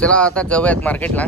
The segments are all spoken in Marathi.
चला आता जाऊयात मार्केटला.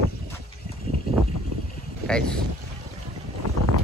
काहीच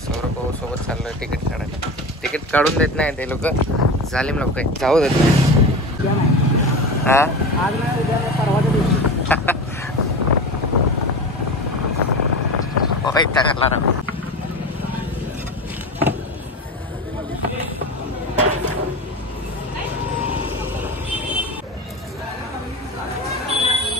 सौरभ भाऊ सोबत चाललोय तिकीट काढायला. तिकीट काढून देत नाही ते लोक, जालिम लोक आहे, जाऊ देत नाही. हा करणार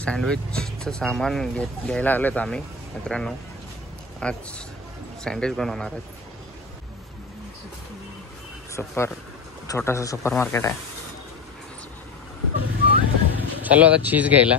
सँडविचचं सामान घ्यायला आलोत आम्ही मित्रांनो. आज सँडविच बनवणार आहेत. छोटासा सुपर मार्केट आहे. चलो आता चीज घ्यायला.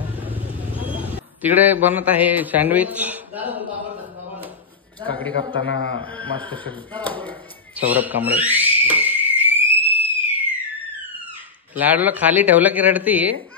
तिकडे बनत आहे सँडविच. काकडी कापताना मस्त सौरभ कांबळे. लाडूला खाली ठेवलं की रडती,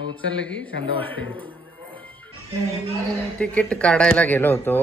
उचललं की शांत वाजते. तिकीट काढायला गेलो होतो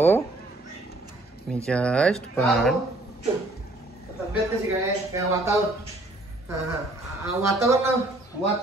मी जस्ट, पण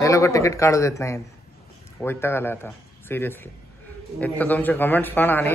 हे लोक तिकीट काढू देत नाहीत. वैताग आलाय आता सिरियसली. एक तर तुमचे कमेंट्स पण आणि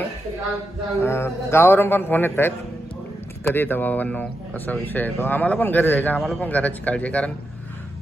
गावावरून पण फोन येत आहेत कधी येतं बाबांनो, असा विषय आहे तो. आम्हाला पण घरी जायचं, आम्हाला पण घराची काळजी आहे. कारण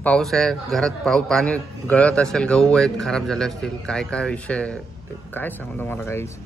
पाऊस आहे, घरात पाणी गळत असेल, गहू आहेत खराब झाले असतील, काय काय विषय आहे ते काय सांगू तुम्हाला. काहीच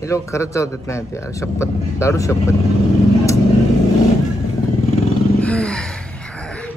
हे लोक खरंच जाऊ देत नाही यार, शपथ दारू शपथ.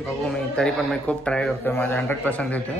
बघू मी तरी पण मी खूप ट्राय करतोय, माझा 100% देतोय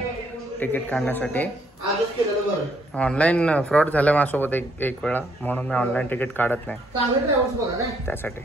तिकीट काढण्यासाठी. ऑनलाईन फ्रॉड झालं माझ्यासोबत एक वेळा, म्हणून मी ऑनलाईन तिकीट काढत नाही त्यासाठी.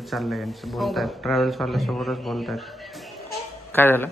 चाललंय यांचं बोलतायत, ट्रॅव्हल्स वाल्यासोबतच बोलतायत. काय झालं?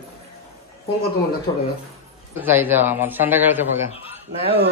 फोन करतो म्हणलं थोडं वेळ जायचं आम्हाला संध्याकाळचं बघा. नाही हो,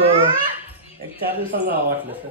एक 4 दिवसांना वाटलं सर.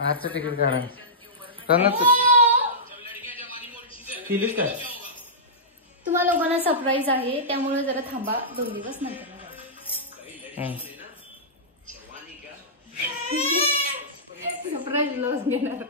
आजचं तिकीट काढा. केलीस काय? तुम्हाला लोकांना सरप्राईज आहे, त्यामुळे जरा थांबा 2 दिवस नंतर. सरप्राईज लॉस घेणार.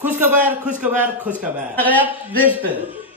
खुशखबर खुशखबर खुशखबर. सगळ्यात बेस्ट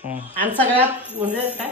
आणि सगळ्यात म्हणजे काय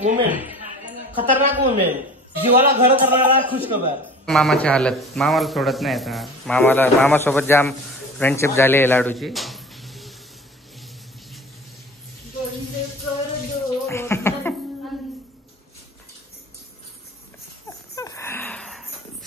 मुमेंट, खतरनाक मुमेंट, जीवाला घर करणारा खुशखबर. मामाची हालत, मामाला सोडत नाही आता. मामासोबत जाम फ्रेंडशिप झाली आहे लाडूची.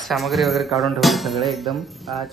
सामग्री वगैरे काढून ठेवली सगळे एकदम. आज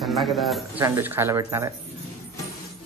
चन्नाकेदार सँडविच खायला भेटणार आहे.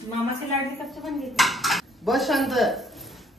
मामाचे लाडू कच्चे पण घेतले. बस शांत,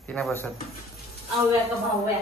तिने बसत आवया का भावया.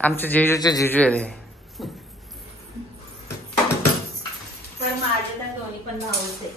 आमचे जिजूचे जिजू आहे ते. पण माझे तर दोन्ही पण भाऊच आहे.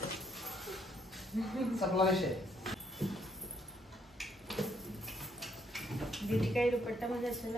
सपला विषय. दीदी काही दुपट्टा मध्ये असेल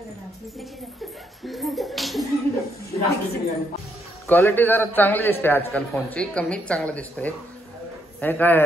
क्वालिटी जरा चांगली दिसते आजकाल फोनची, कमीच चांगलं दिसतंय. हे काय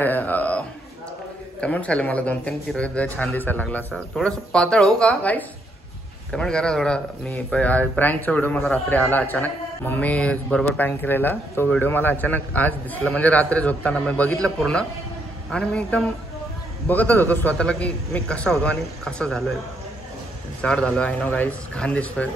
कमेंट्स आले मला 2-3 की छान दिसायला लागला. असं थोडंसं पातळ हो का गाईस, कमेंट करा थोडा. मी प्रँकचा व्हिडिओ मला रात्री आला अचानक, मम्मी बरोबर प्रँक केलेला तो व्हिडिओ मला अचानक आज दिसला. म्हणजे रात्री झोपताना मी बघितलं पूर्ण आणि मी एकदम बघतच होतो स्वतःला की मी कसा होतो आणि कसं झालोय. जाड झालो आहे नो गाईस, घाण दिसतोय.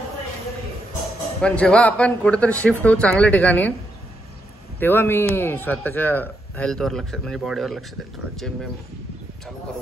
पण जेव्हा आपण कुठेतरी शिफ्ट होऊ चांगल्या ठिकाणी, तेव्हा मी स्वतःच्या हेल्थवर लक्ष, म्हणजे बॉडीवर लक्ष देईल. थोडं जिम विम चालू करू.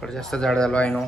थोडं जास्त जाड झालो आहे नो.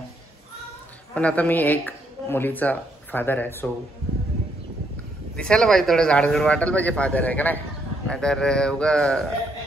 पण आता मी एक मुलीचा फादर आहे, सो दिसायला पाहिजे, थोडं जाड वाटायला पाहिजे फादर आहे का नाही. नाहीतर उगा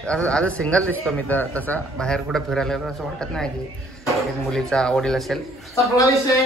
आज सिंगल दिसतो मी तर, तसा बाहेर कुठं फिरायला असं वाटत नाही की मुलीचा वडील असेल. सपला विषय.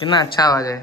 कितना अच्छा आवाज आहे.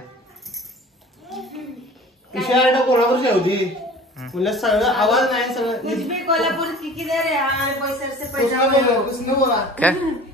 विषय कोल्हापूरची होती म्हणजे सगळं आवाज नाही सगळं. कोल्हापुर किधर है? हमारे पैसे से पैदा बोला क्या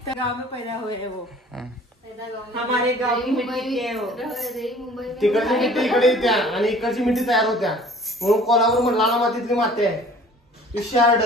गांव में पैदा हुए है वो. हमारे गांव की मिट्टी है वो. तिकडची मिट्टी इकडे येत्या आणि इकडची मिट्टी तयार होत्या, म्हणून कोल्हापूर म्हणला ना मातीतली माती आहे. विषयार्ड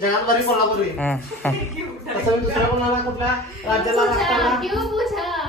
जगात बरी कोल्हापुरी. असं दुसऱ्या कोणाला कुठल्या राज्याला लागताना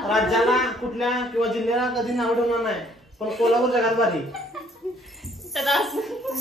राज्याला कुठल्या किंवा जिल्ह्याला कधी नाव ठेवणार नाही, पण कोल्हापूर जगात भारी.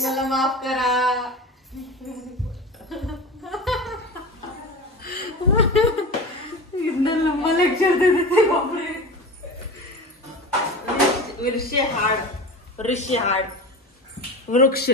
मला माफ करा. इतना लंबा लेक्चर देते थे बापरे. ऋषिहाड वृक्ष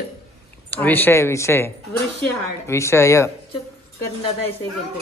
विषय वृषिहाड विषय चुप करना दादा ऐसे ही बोलते.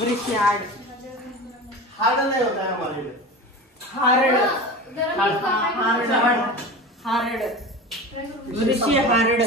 वृषिहाड हाड नाही होता हमारे इकडे. हारड वृषिहाड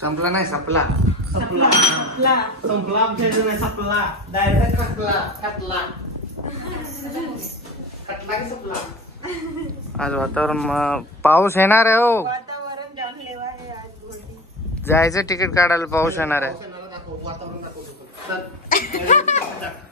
संपला नाही सपला. संपला संपला आमच्या इथे नाही, संपला डायरेक्ट कटला की संपला. आज वातावरण पाऊस येणार आहे. हो वातावरण जानलेवा है आज बोलते. जायचं तिकीट काढायला पाऊस येणार आहे. वातावरण दाखवतो.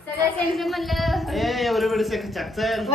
सगळ्या सेंटर म्हणलं एवढे से खचाक चल.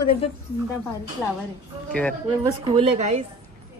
उधर भारी फ्लावर है. वो स्कूल है गाइस.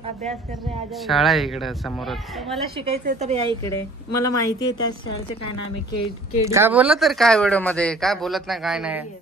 अभ्यास कर रहे आज. शाळा आहे इकडे समोरच. मला शिकायचंय तर या इकडे. मला माहिती आहे त्या शाळेचे काय नाव आहे. केडी. काय बोलत तर काय व्हिडिओ मध्ये काय बोलत नाही काय नाही.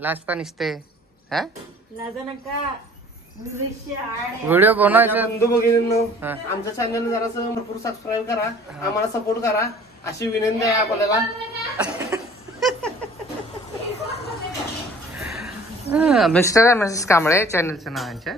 लाजता निसते हा लाजा नका. व्हिडिओ बनवायचा. बंधू भगिनींनो, आमच्या चॅनल जरासं भरपूर सबस्क्राईब करा, आम्हाला सपोर्ट करा अशी विनंती आहे आपल्याला. मिस्टर आणि मिसेस कांबळे चॅनलचं नाव यांच्या.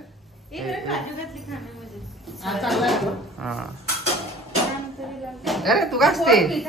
अरे तू काय असते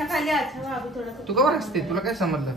तू का असते तुला काय समजलं.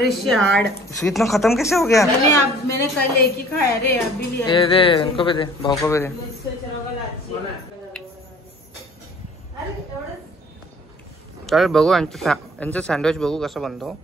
ऋषिहाड इतना खत्म कैसे हो गया. मैंने कल एक ही खाया रे. अभी लिया. ये दे इनको भी दे भाव को भी दे. चल बघू यांचं सँडविच बघू कसं बनतो.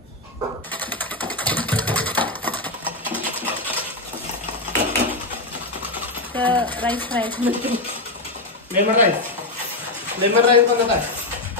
राईस फ्राईस लेमन राईस बनत आहे.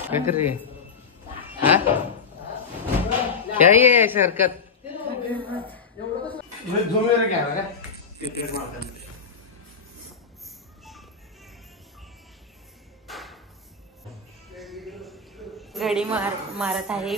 काय कर रही है हाँ? क्या ये ऐसी हरकत. झोमेर क्या है क्रिकेट मारताना. गडी मारत आहे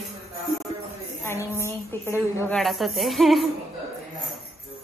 आणि मी तिकडे व्हिडिओ काढत होते.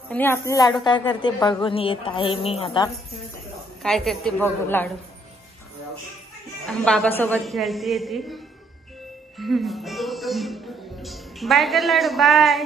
आणि आपली लाडू काय करते बघून येत आहे मी. आता काय करते बघू. लाडू बाबासोबत खेळते ती. बाय कर लाडू बाय.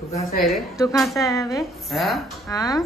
तू कहाँ से है रे. तू कहाँ से आया वे. हाँ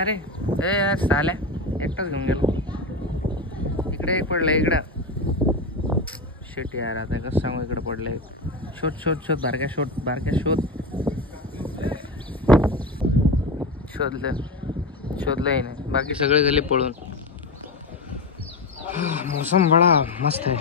अरे ए यार साल्या एकटाच घेऊन गेलो. इकडे एक पडलं इकडं. शेट यार आता कसं सांगू. इकडे पडलंय. शोध बारक्या शोध. शोधलंही नाही. बाकी सगळे गेले पळून. मौसम बडा मस्त आहे.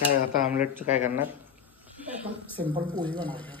काय आता ऑमलेटचं काय करणार. सिंपल पोळी बनवणार.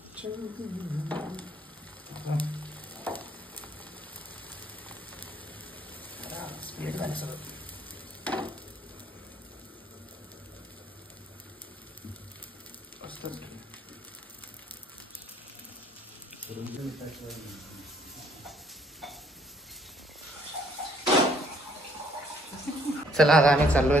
चला आता आम्ही चाललोय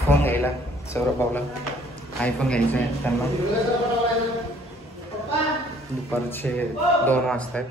फोन घ्यायला. सौरभ भाऊला आयफोन घ्यायचा आहे त्यांना. दुपारचे 2 वाजता आहेत.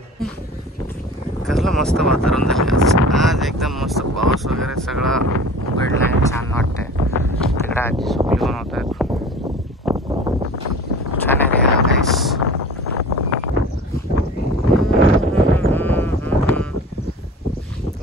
कसलं मस्त वातावरण झालं आज. एकदम मस्त पाऊस वगैरे सगळं उघडलं आहे. छान वाटतंय. तिकडे आजी सुकली बनवत आहेत. छान आहे रे गाईस.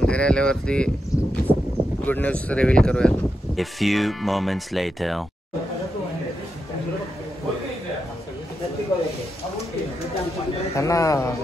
घरी आल्यावरती गुड न्यूज रिव्हील करूयात. A few moments later. त्यांना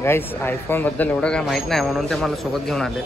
गाईस आयफोनबद्दल एवढं काय माहीत नाही म्हणून ते मला सोबत घेऊन आले.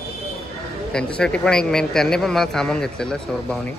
त्यांच्यासाठी पण एक मेन त्यांनी पण मला थांबून घेतलेलं सौरभ भाऊनी.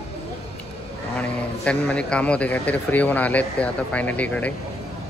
आणि त्यांनी म्हणजे कामं होते काहीतरी फ्री होऊन आलेत ते आता फायनली इकडे.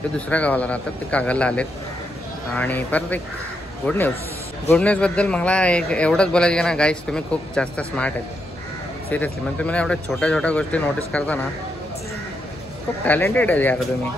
ते दुसऱ्या गावाला राहतात, ते कागलला आलेत. आणि परत एक गुड न्यूजबद्दल मला एक एवढंच बोलायचं की ना गाईस, तुम्ही खूप जास्त स्मार्ट आहेत सिरियसली. म्हणजे तुम्ही एवढ्या छोट्या छोट्या गोष्टी नोटीस करता ना, खूप टॅलेंटेड आहे यार तुम्ही.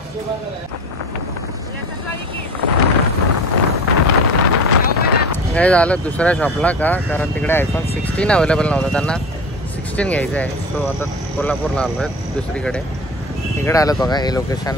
काय झालं दुसऱ्या शॉपला का, कारण तिकडे आयफोन 16 अवेलेबल नव्हता, त्यांना 16 घ्यायचं आहे. सो आता कोल्हापूरला आलो आहे दुसरीकडे. इकडे आलं बघा, हे लोकेशन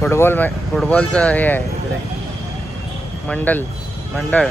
फुटबॉलचं हे आहे इकडे, मंडळ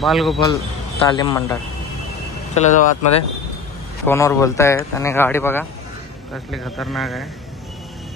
बालगोपाल तालीम मंडळ. चला जाऊ आतमध्ये. फोनवर बोलतायत आणि गाडी बघा कसली खतरनाक आहे,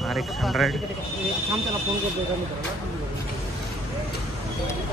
RX 100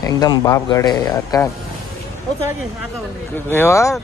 एकदम बाप गाडी आहे यार. काय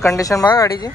कंडिशन बघा गाडीची,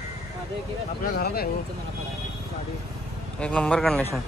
एक नंबर कंडिशन.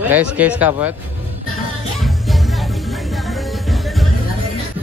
गाइस केस कापत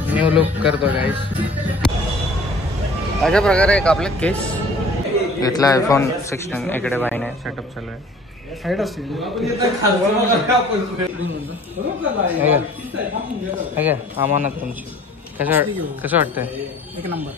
न्यू लुक करतो गाइस. अशा प्रकारे एक आपले केस घेतला आयफोन 16. इकडे बाईने सेटअप चालू आहे. अमानत तुमची कसं वाटतंय? एक नंबर.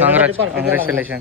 कॉंग्रॅच्युलेशन.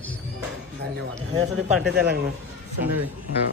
धन्यवाद. यासाठी पार्टी द्यायला लागणार संध्याकाळी.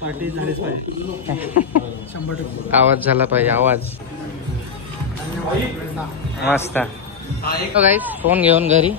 पार्टी झालीच पाहिजे 100%. आवाज झाला पाहिजे, आवाज मस्त. गाईस फोन घेऊन घरी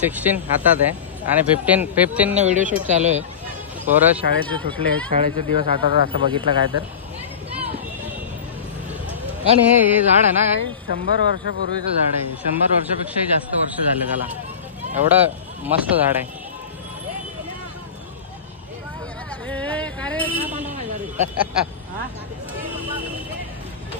16 हातात आहे आणि 15ने व्हिडिओ शूट चालू आहे. पोरं शाळेचे सुटले आहेत, शाळेचे दिवस आठवतात असं बघितलं काय तर. आणि हे झाड आहे ना काय 100 वर्षापूर्वीचं झाड आहे. 100 वर्षापेक्षाही जास्त वर्ष झाले त्याला. एवढं मस्त झाड आहे.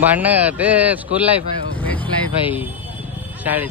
भांडणं ते स्कूल लाईफ आहे, बेस्ट लाईफ आहे शाळेत.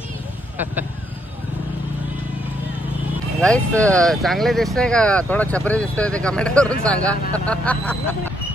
गाईस चांगले दिसतंय का थोडा छपरी दिसतोय ते कमेंट करून सांगा.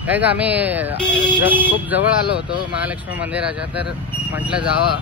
गाईस आम्ही खूप जवळ आलो होतो महालक्ष्मी मंदिराच्या, तर म्हटलं जावा.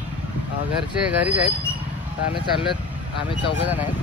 घरचे घरीच आहेत, तर आम्ही चाललो आहेत. आम्ही 4 जण आहेत.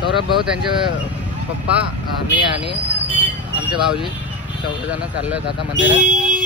सौरभ भाऊ, त्यांचे पप्पा, मी आणि आमचे भाऊजी 4 जण चाललो आहेत आता मंदिरात.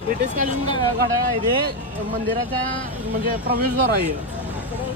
ब्रिटिशकालीन गाड्या आहे ते मंदिराच्या म्हणजे प्रवेशद्वार आहे.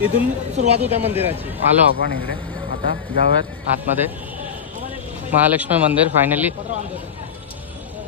इथून सुरुवात होत्या मंदिराची. आलो आपण इकडे, आता जाऊयात आतमध्ये. महालक्ष्मी मंदिर फायनली.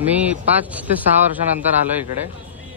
मी 5 ते 6 वर्षानंतर आलो इकडे.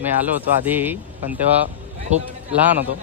मी आलो होतो आधी, पण तेव्हा खूप लहान होतो.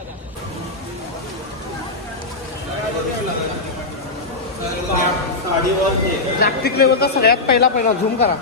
जागतिक लेवलचा सगळ्यात पहिला झूम करा.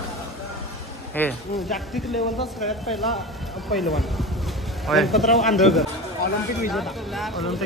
हे जागतिक लेवलचा सगळ्यात पहिलवान गणपतराव आंधळकर, ऑलिम्पिक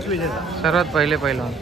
विजेता. सर्वात पहिले पहिलवान,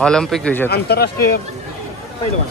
ऑलिम्पिक विजेता, आंतरराष्ट्रीय पहिलवान.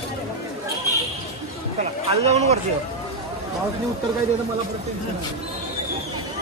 चला खाली जाऊन वरती भाऊनी उत्तर काय देतं मला प्रत्येक.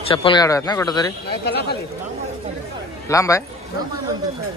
चप्पल काढायत ना कुठंतरी. चला खाली, लांब आहे.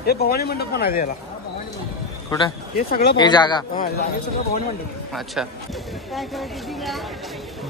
हे भवानी मंडप पण आहे याला. कुठे हे सगळं हे जागा? हे सगळं भवानी मंडप. अच्छा.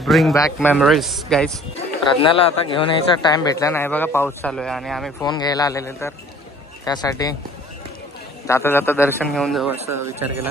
Bring back memories guys. प्रज्ञाला आता घेऊन यायचा टाइम भेटला नाही बघा, पाऊस चालू आहे आणि आम्ही फोन घ्यायला आलेले, तर त्यासाठी जाता जाता दर्शन घेऊन जाऊ असं विचार केला.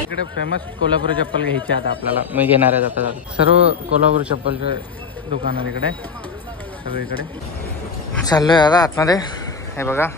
इकडे फेमस कोल्हापुरी चप्पल घ्यायची आता आपल्याला. मी घेणार आहे जाता जाता. सर्व कोल्हापुरी चप्पलचे दुकान आहे इकडे सगळीकडे. चाललोय आता आतमध्ये. हे बघा,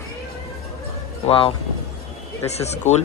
वाव, दिस इज कूल.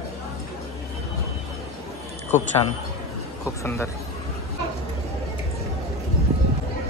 खूप छान, खूप सुंदर.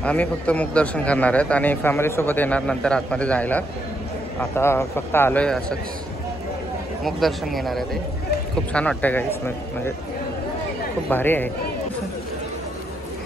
आम्ही फक्त मुखदर्शन करणार आहेत आणि फॅमिलीसोबत येणार नंतर आतमध्ये जायला. आता फक्त आलोय असंच मुखदर्शन घेणार आहे. ते खूप छान वाटतंय गाईस, म्हणजे खूप भारी आहे.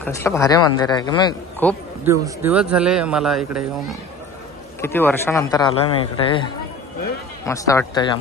कसलं भारी मंदिर आहे की मी खूप दिवस झाले मला इकडे येऊन. किती वर्षानंतर आलोय मी इकडे. मस्त वाटतंय जाम.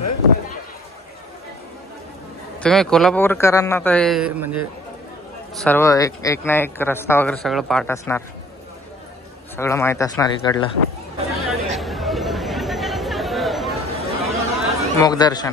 तुम्ही कोल्हापूरकरांना तर हे म्हणजे सर्व एक ना एक रस्ता वगैरे सगळं पाठ असणार, सगळं माहीत असणार इकडलं. मोक्षदर्शन.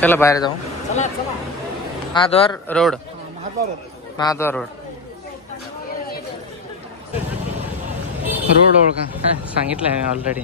चला बाहेर जाऊ. महाद्वार रोड. महाद्वार रोड. रोड ओळखा. सांगितलं आहे मी ऑलरेडी.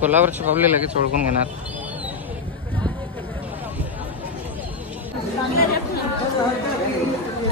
कोल्हापूरची पावले लगेच ओळखून घेणार.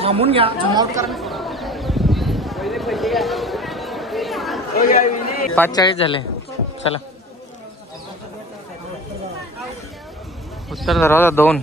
थांबून घ्या. 5:40 झाले. चला. उत्तर दरवाजा 2.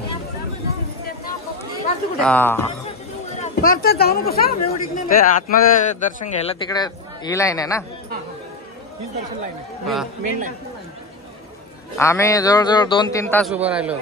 ते आतमध्ये दर्शन घ्यायला तिकडे ही लाईन आहे ना. आम्ही जवळजवळ 2-3 तास उभं राहिलो.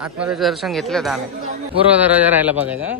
आतमध्ये दर्शन घेतलं होतं आम्ही. पूर्व दरवाजा राहायला बघायचा.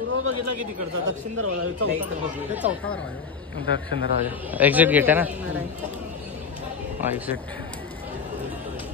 दक्षिण दरवाजा. दक्षिण दरवाजा एक्झिट गेट आहे ना. एक्झिट.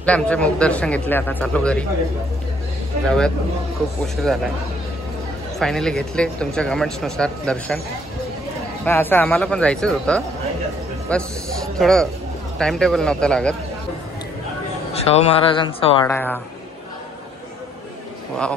आमचे मुखदर्शन घेतले. आता चालू घरी जाऊयात. खूप उशीर झालाय. फायनली घेतले तुमच्या कमेंट्सनुसार दर्शन. पण असं आम्हाला पण जायचंच होतं, बस थोडं टाइम टेबल नव्हतं लागत. शाहू महाराजांचा वाडा आहे हा. वाव.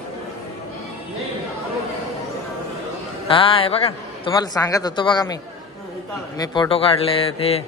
हा हे बघा, तुम्हाला सांगत होतो बघा मी फोटो काढले. ते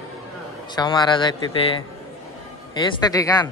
शाहू महाराज आहेत तिथे. हेच ते ठिकाण.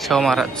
शाहू महाराज.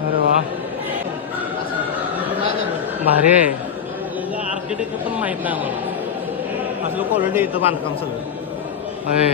अरे वा, भारी आहे. आर्किटेक्ट पण माहित नाही आम्हाला. असलं क्वालिटी येतं बांधकाम सगळं. अरे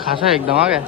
खासा एकदम. हा काय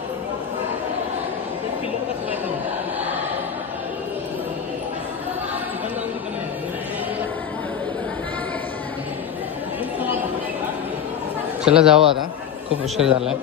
चला जाऊ आता. खूप उशीर झालाय.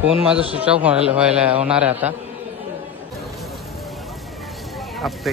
फोन माझा स्विच ऑफ होणार आहे आता. आप्पे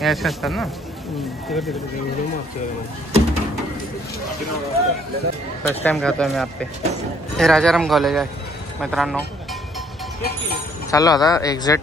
हे असे असतात ना. फर्स्ट टाइम खातोय मी आप्पे. हे राजाराम कॉलेज आहे मित्रांनो. चाललो आता एक्झिट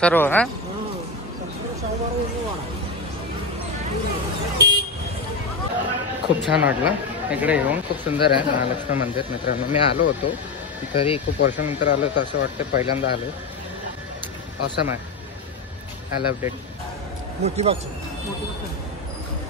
सर्व. हा खूप छान वाटलं इकडे येऊन. खूप सुंदर आहे महालक्ष्मी मंदिर मित्रांनो. मी आलो होतो तरी खूप वर्षानंतर आलो तर असं वाटतं पहिल्यांदा आलो. ऑसम आहे. I love it. मोठी बाग.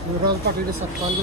युवराज पाटील सत्पाल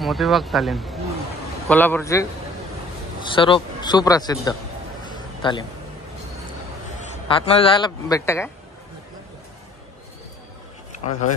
मोतीबाग तालीम कोल्हापूरची सर्व सुप्रसिद्ध तालीम. आतमध्ये जायला भेटतं काय? होय.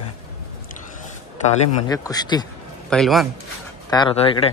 तालीम म्हणजे कुस्ती. पहिलवान तयार होता इकडे.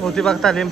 मोतीबाग तालीम.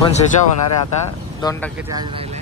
पण स्विच ऑफ होणार आहे आता. 2% चार्ज राहिले.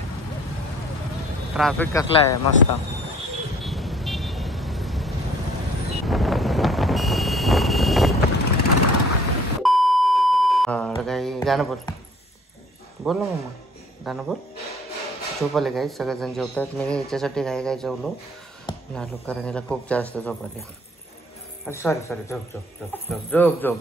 ट्रॅफिक कसला आहे मस्त. काही गाणं बोल ना मग. गाणं बोल. झोप आले काही सगळेजण जेवतात. मी याच्यासाठी काय जेवलो नालो कारण याला खूप जास्त झोप आली. अरे सॉरी झोप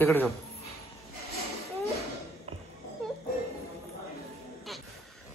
तिकडे झोप.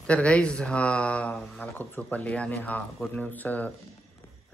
तर गाईज मला खूप झोप आली आणि गुड न्यूज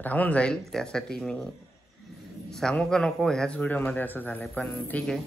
राहून जाईल त्यासाठी मी सांगू का नको ह्याच व्हिडिओमध्ये असं झालंय. पण ठीक आहे,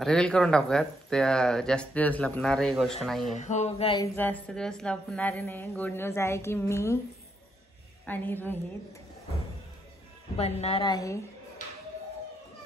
रिव्हील करून टाकूयात. त्या जास्त दिवस लपणारी गोष्ट नाही आहे. हो गाईज, जास्त दिवस लपणारे नाही. गुड न्यूज आहे की मी आणि रोहित बनणार आहे.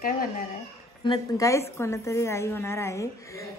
काय बनणार आहे गाईज? कोणतरी आई होणार आहे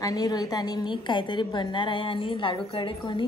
आणि रोहित आणि मी काहीतरी बनणार आहे. आणि लाडूकडे कोणी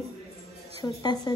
छोटासा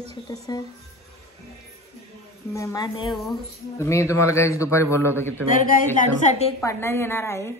मेहमान आहे हो. मी तुम्हाला गाईज दुपारी बोललो होतो की तर तुम्ही गाईज लाडूसाठी एक पार्टनर येणार आहे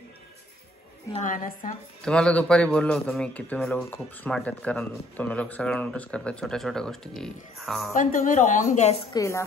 लहान असता. तुम्हाला दुपारी बोललो होतो मी की तुम्ही लोक खूप स्मार्ट आहेत, कारण तुम्ही लोक सगळं नोटीस करतात छोट्या छोट्या गोष्टी की हा. पण तुम्ही रॉंग गॅस केला.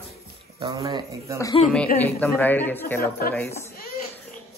नाही, एकदम तुम्ही एकदम राईट गेस केला होता guys.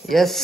Yes,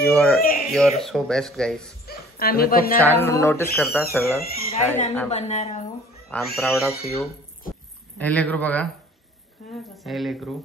you are so best guys. आम्ही खूप छान नोटीस करता सगळं. आम्ही बनणार आहोत. I am proud of you. हे लेकरू बघा, हे लेकरू.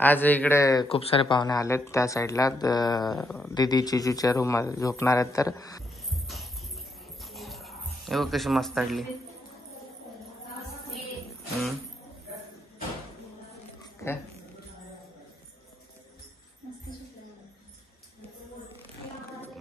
आज इकडे खूप सारे पाहुणे आलेत त्या साईडला. दीदी चिजूच्या रूम मध्ये झोपणार आहेत. तर हे बघ कशी मस्त काढली. काय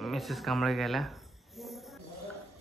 मिसेस कांबळे गेल्या,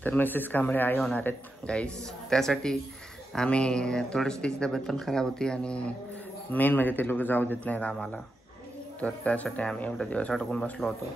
तर मिसेस कांबळे आई होणार आहेत गाईस. त्यासाठी आम्ही थोडीशी तिची तब्येत पण खराब होती आणि मेन म्हणजे ते लोक जाऊ देत नाहीत आम्हाला. तर त्यासाठी आम्ही एवढे दिवस अडकून बसलो होतो.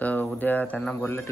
तर उद्या त्यांना बोललं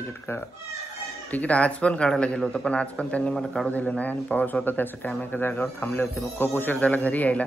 तिकीट आज पण काढायला गेलो होतो, पण आज पण त्यांनी मला काढू दिलं नाही आणि पाऊस होता. त्यासाठी आम्ही एका जागेवर थांबले होते. मग खूप उशीर झाला घरी यायला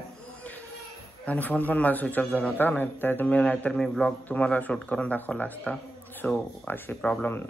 आणि फोन पण माझा स्विच ऑफ झाला होता. नाहीतर मी ब्लॉग तुम्हाला शूट करून दाखवला असता. सो अशी प्रॉब्लेम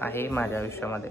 आहे माझ्या आयुष्यामध्ये.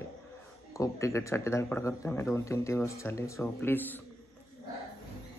खूप तिकीटसाठी धडपड करतो मी 2-3 दिवस झाले. सो प्लीज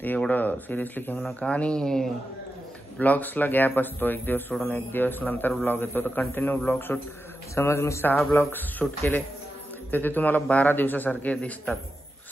ते एवढं सिरियसली घेऊ नका. आणि ब्लॉग्सला गॅप असतो, एक दिवस सोडून एक दिवस नंतर ब्लॉग येतो. तर कंटिन्यू ब्लॉग शूट, समज मी 6 ब्लॉग्स शूट केले तर ते तुम्हाला 12 दिवसासारखे दिसतात.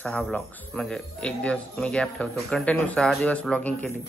6 ब्लॉग्स म्हणजे एक दिवस मी गॅप ठेवतो. कंटिन्यू 6 दिवस ब्लॉगिंग केली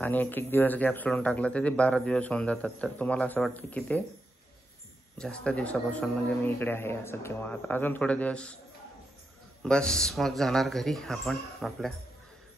आणि एक दिवस गॅप सोडून टाकलं तर ते 12 दिवस होऊन जातात. तर तुम्हाला असं वाटतं की ते जास्त दिवसापासून म्हणजे मी इकडे आहे असं, किंवा अजून थोडे दिवस बस मग जाणार घरी आपण आपल्या.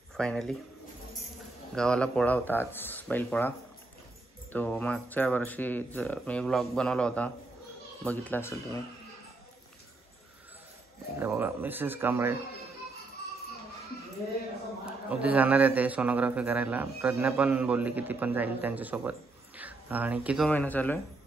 फायनली गावाला पोळा होता आज, बैलपोळा. तो मागच्या वर्षी मी ब्लॉग बनवला होता, बघितला असेल तुम्ही. एकदा बघा मिसेस कांबळे उद्या जाणार आहे ते सोनोग्राफी करायला. प्रज्ञा पण बोलली की ती पण जाईल त्यांच्यासोबत. आणि किती महिना चालू आहे?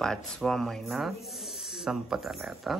5वा महिना संपत आलाय आता.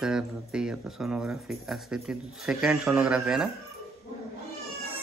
तर ते आता सोनोग्राफी असते, ती सेकंड सोनोग्राफी आहे ना.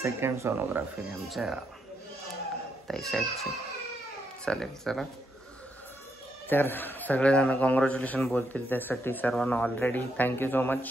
सेकंड सोनोग्राफी आमच्या ताईसाहेबची. चालेल चला. तर सगळेजण कॉंग्रॅच्युलेशन बोलतील त्यासाठी सर्वांना ऑलरेडी थँक्यू सो मच.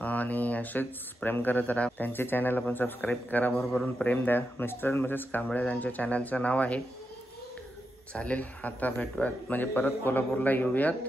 आणि असेच प्रेम करत राहा. त्यांच्या चॅनलला पण सबस्क्राईब करा, भरभरून प्रेम द्या. मिस्टर अँड मिसेस कांबळे त्यांच्या चॅनलचं नाव आहे. चालेल, आता भेटूयात म्हणजे परत कोल्हापूरला येऊयात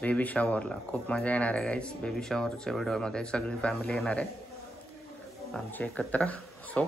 बेबी शॉवरला. खूप मजा येणार आहे गाईस. बेबी शॉवरच्या व्हिडिओमध्ये सगळी फॅमिली येणार आहे आमची एकत्र. सो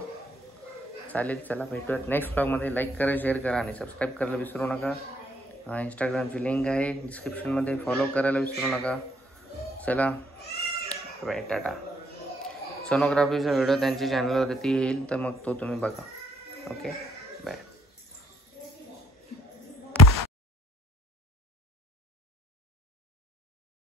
चालेल, चला भेटूयात नेक्स्ट ब्लॉगमध्ये. लाईक करा, शेअर करा आणि सबस्क्राईब करायला विसरू नका. इंस्टाग्रामची लिंक आहे डिस्क्रिप्शनमध्ये, फॉलो करायला विसरू नका. चला बाय, टाटा. सोनोग्राफीचा व्हिडिओ त्यांच्या चॅनलवरती येईल तर मग तो तुम्ही बघा. Okay bye.